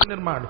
निर्माण।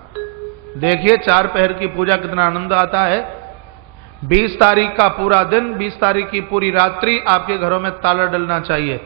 देखिए 4 पहर की पूजा कितना आनंद आता है। 20 तारीख का पूरा दिन, 20 तारीख की पूरी रात्रि आपके घरों में ताला डलना चाहिए।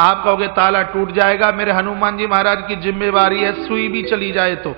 आप कहोगे ताला टूट जाएगा, मेरे हनुमान जी महाराज की जिम्मेवारी है, सुई भी चली जाए तो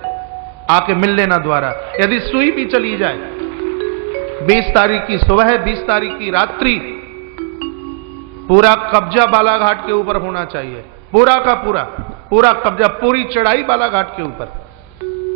आके मिल लेना द्वारा। यदि सुई भी चली जाए, 20 तारीख की सुबह, 20 तारीख की रात्रि पूरा कब्जा बालाघाट के ऊपर होना चाहिए। पूरा का पूरा कब्जा, पूरी चढ़ाई बालाघाट के ऊपर।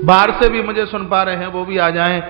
बाहर से भी मुझे सुन पा रहे हैं, वो भी आ जाएं।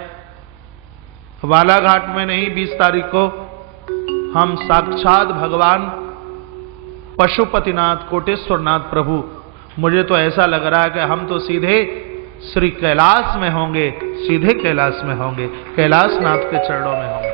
बालाघाट में नहीं, 20 तारीख को हम साक्षात भगवान पशुपतिनाथ कोटेश्वरनाथ प्रभु, मुझे तो ऐसा लग रहा है कि हम तो सीधे श्री कैलाश में होंगे, सीधे कैलाश में होंगे, कैलाशनाथ के चरणों में होंगे।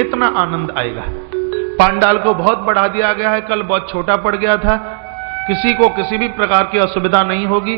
इतना आनंद आएगा। पांडाल को बहुत बढ़ा दिया गया है, कल बहुत छोटा पड़ गया था। किसी को किसी भी प्रकार की असुविधा नहीं होगी।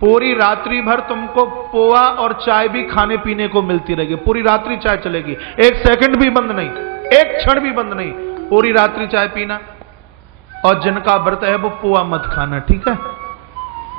पूरी रात्रि भर तुमको पोहा और चाय भी खाने पीने को मिलती रहेगी। पूरी रात्रि चाय चलेगी, 1 सेकंड भी बंद नहीं, 1 क्षण भी बंद नहीं, पूरी रात्रि चाय पीना। और जिनका व्रत है वो पोहा मत खाना, ठीक है।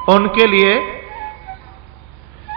उनके लिए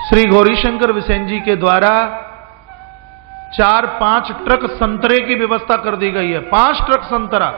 श्री गौरीशंकर विसेन जी के द्वारा 4-5 ट्रक संतरे की व्यवस्था कर दी गई है। 5 ट्रक संतरा,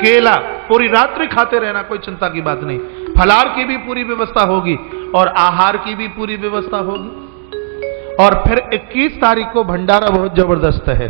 केला, पूरी रात्रि खाते रहना, कोई चिंता की बात नहीं। फलाहार की भी पूरी व्यवस्था होगी और आहार की भी पूरी व्यवस्था होगी। और फिर 21 तारीख को भंडारा बहुत जबरदस्त है।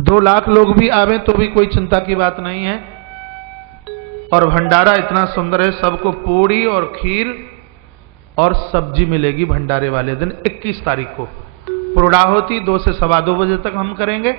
2 लाख लोग भी आवे तो भी कोई चिंता की बात नहीं है। और भंडारा इतना सुंदर है, सबको पूड़ी और खीर और सब्जी मिलेगी भंडारे वाले दिन 21 तारीख को। पूर्णाहुति 2 से 2:15 बजे तक हम करेंगे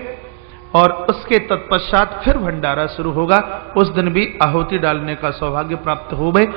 और उसके तत्पश्चात फिर भंडारा शुरू होगा। उस दिन भी आहुति डालने का सौभाग्य प्राप्त हो गए।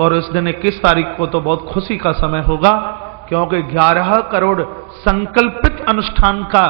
और उस दिन 21 तारीख को तो बहुत खुशी का समय होगा, क्योंकि 11 करोड़ संकल्पित अनुष्ठान का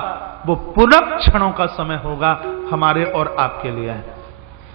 वो पुनः क्षणों का समय होगा हमारे और आपके लिए।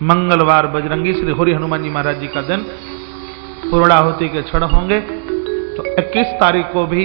मंगलवार बजरंगी श्री हरि हनुमान जी महाराज जी का दिन, पूर्णाहुति के क्षण होंगे। तो 21 तारीख को भी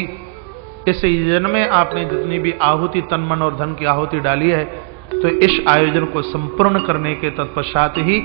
इस जन्म में आपने जितनी भी आहुति, तन मन और धन की आहुति डाली है, तो इस आयोजन को संपूर्ण करने के तत्पश्चात ही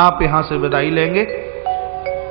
आप यहां से विदाई लेंगे।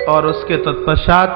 और उसके तत्पश्चात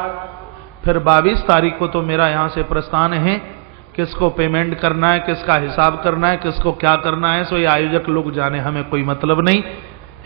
फिर 22 तारीख को तो मेरा यहां से प्रस्थान है। किसको पेमेंट करना है, किसका हिसाब करना है, किसको क्या करना है, सो ये आयोजक लोग जाने, हमें कोई मतलब नहीं।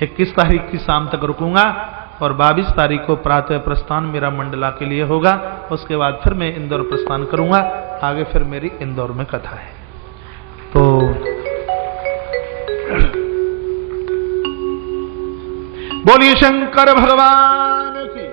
21 तारीख की शाम तक रुकूंगा और 22 तारीख को प्रातः प्रस्थान मेरा मंडला के लिए होगा। उसके बाद फिर मैं इंदौर प्रस्थान करूंगा। आगे फिर मेरी इंदौर में कथा है। तो बोलिए शंकर भगवान की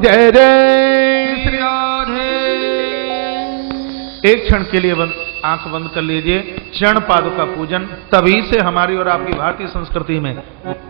जय जय श्री राधे। एक क्षण के लिए आंख बंद कर लीजिए। चरण पादुका पूजन, तभी से हमारी और आपकी भारतीय संस्कृति में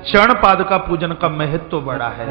चरण पादुका पूजन का महत्व बड़ा है।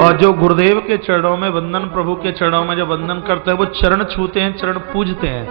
और जो गुरुदेव के चरणों में वंदन, प्रभु के चरणों में जो वंदन करते हैं, वो चरण छूते हैं, चरण पूजते हैं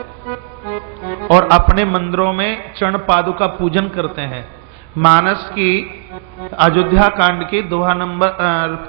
और अपने मंदिरों में चरण पादुका पूजन करते हैं। मानस की अयोध्या कांड की दोहा नंबर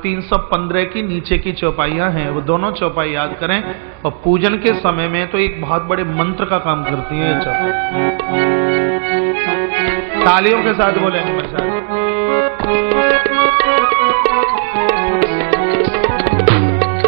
315 की नीचे की चौपाइयां हैं, वो दोनों चौपाई याद करें। और पूजन के समय में तो एक बहुत बड़े मंत्र का काम करती है ये चौपाई। तालियों के साथ बोलेंगे मेरे साथ।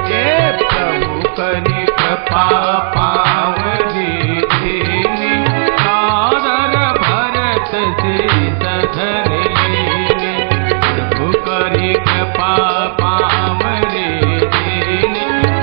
ये प्रभु करी कृपा पावनी सादर भरत से सधर लेने, प्रभु करी कृपा पावनी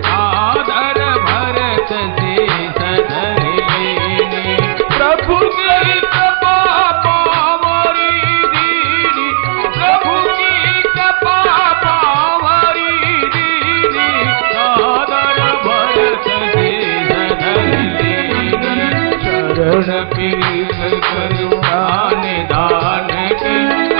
सादर भरत से सधर लेने, प्रभु की कृपा पावनी दीनी, प्रभु की कृपा पावनी दीनी सादर भरत से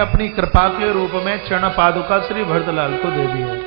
अपनी कृपा के रूप में चरण पादुका श्री भरतलाल को दे दी है।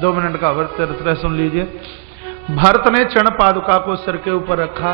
2 मिनट का व्रत चरित्र सुन लीजिए। भरत ने चरण पादुका को सिर के ऊपर रखा,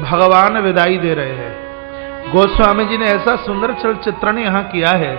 भगवान विदाई दे रहे हैं। गोस्वामी जी ने ऐसा सुंदर चित्रण यहां किया है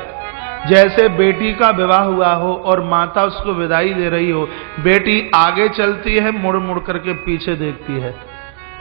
जैसे बेटी का विवाह हुआ हो और माता उसको विदाई दे रही हो। बेटी आगे चलती है, मुड़ मुड़ करके पीछे देखती है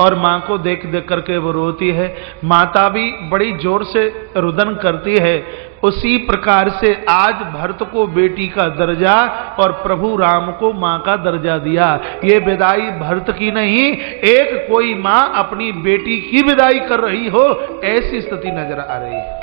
और माँ को देख देख करके वो रोती है। माता भी बड़ी जोर से रुदन करती है। उसी प्रकार से आज भरत को बेटी का दर्जा और प्रभु राम को माँ का दर्जा दिया। ये विदाई भरत की नहीं, एक कोई माँ अपनी बेटी की विदाई कर रही हो, ऐसी स्थिति नजर आ रही है।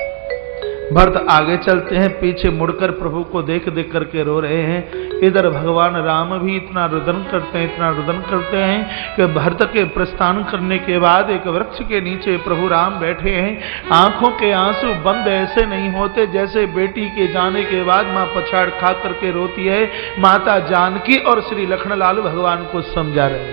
भरत आगे चलते हैं, पीछे मुड़कर प्रभु को देख देख करके रो रहे हैं। इधर भगवान राम भी इतना रुदन करते हैं, इतना रुदन करते हैं कि भरत के प्रस्थान करने के बाद एक वृक्ष के नीचे प्रभु राम बैठे हैं। आंखों के आंसू बंद ऐसे नहीं होते जैसे बेटी के जाने के बाद माँ पछाड़ खा करके रोती है। माता जानकी और श्री लखनलाल भगवान को समझा रहे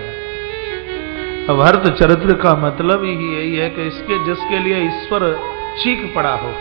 हैं। भरत चरित्र का मतलब ही यही है कि इसके जिसके लिए ईश्वर चीख पड़ा हो,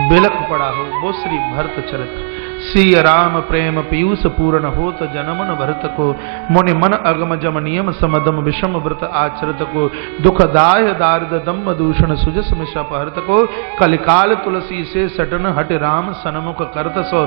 बिलख पड़ा हो, वो श्री भरत चरित्र। सिय राम प्रेम पीयूष पूर्ण होत जनमन भरत को, मुनि मन अगम जम नियम समदम विषम व्रत आचरत को, दुखदाय दारिद दम्म दूषण सुजस मिशप हरत को, कलिकाल तुलसी से सटन हट राम सनमुख करत सो।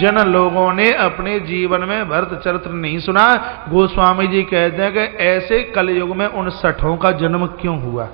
जन लोगों ने अपने जीवन में भरत चरित्र नहीं सुना। गोस्वामी जी कहते हैं कि ऐसे कलयुग में उन सठों का जन्म क्यों हुआ,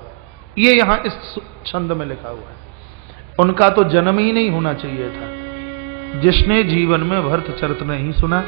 ये यहां इस छंद में लिखा हुआ है। उनका तो जन्म ही नहीं होना चाहिए था जिसने जीवन में भरत चरित्र नहीं सुना।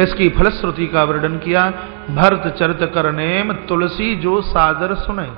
इसकी फलश्रुति का वर्णन किया। भरत चरित करनेम तुलसी जो सादर सुने।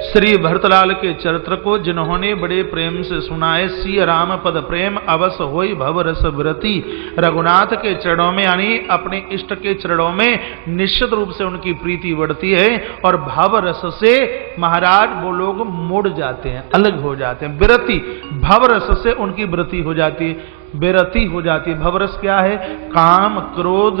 श्री भरतलाल के चरित्र को जिन्होंने बड़े प्रेम से सुना है, सिय राम पद प्रेम अवस होई भव रस विरति। रघुनाथ के चरणों में यानी अपने इष्ट के चरणों में निश्चित रूप से उनकी प्रीति बढ़ती है और भव रस से महाराज वो लोग मुड़ जाते हैं, अलग हो जाते हैं। विरति, भव रस से उनकी वृत्ति हो जाती है, बेरती हो जाती है। भवरस क्या है? काम, क्रोध,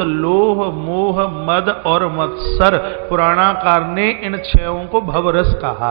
लोभ, मोह, मद और मत्सर। पुराणाकार ने इन छहों को भवरस कहा।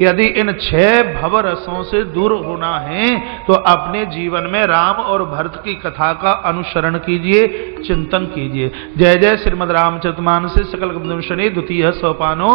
यदि इन 6 भवरसों से दूर होना है तो अपने जीवन में राम और भरत की कथा का अनुसरण कीजिए, चिंतन कीजिए। जय जय श्रीमद रामचरितमानस सकल शनि द्वितीय सोपानो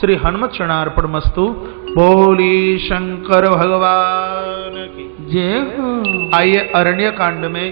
श्री हनुमत शरणार्पण मस्तु। बोली शंकर भगवान की जय हो। आइए अरण्य कांड में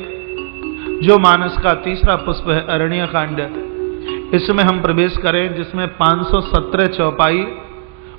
जो मानस का तीसरा पुष्प है अरण्य कांड, इसमें हम प्रवेश करें जिसमें 517 चौपाई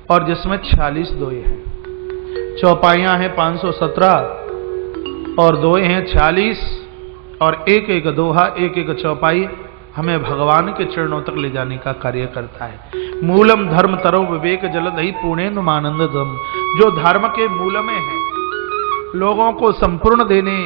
और जिसमें 46 दोहे हैं। चौपाइयां हैं 517 और दोहे हैं 46 और एक एक दोहा, एक एक चौपाई हमें भगवान के चरणों तक ले जाने का कार्य करता है। मूलम धर्म तरो विवेक जलधि पुणेन्दुमानंदम। जो धर्म के मूल में है, लोगों को संपूर्ण देने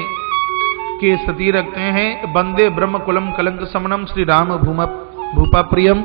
की स्थिति रखते हैं। वंदे ब्रह्म कुलम कलंक समनम श्री राम भूपा प्रियम।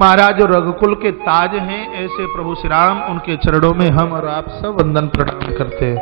महाराज जो रघुकुल के ताज हैं ऐसे प्रभु श्री राम, उनके चरणों में हम और आप सब वंदन प्रणाम करते हैं।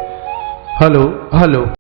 Hello hello.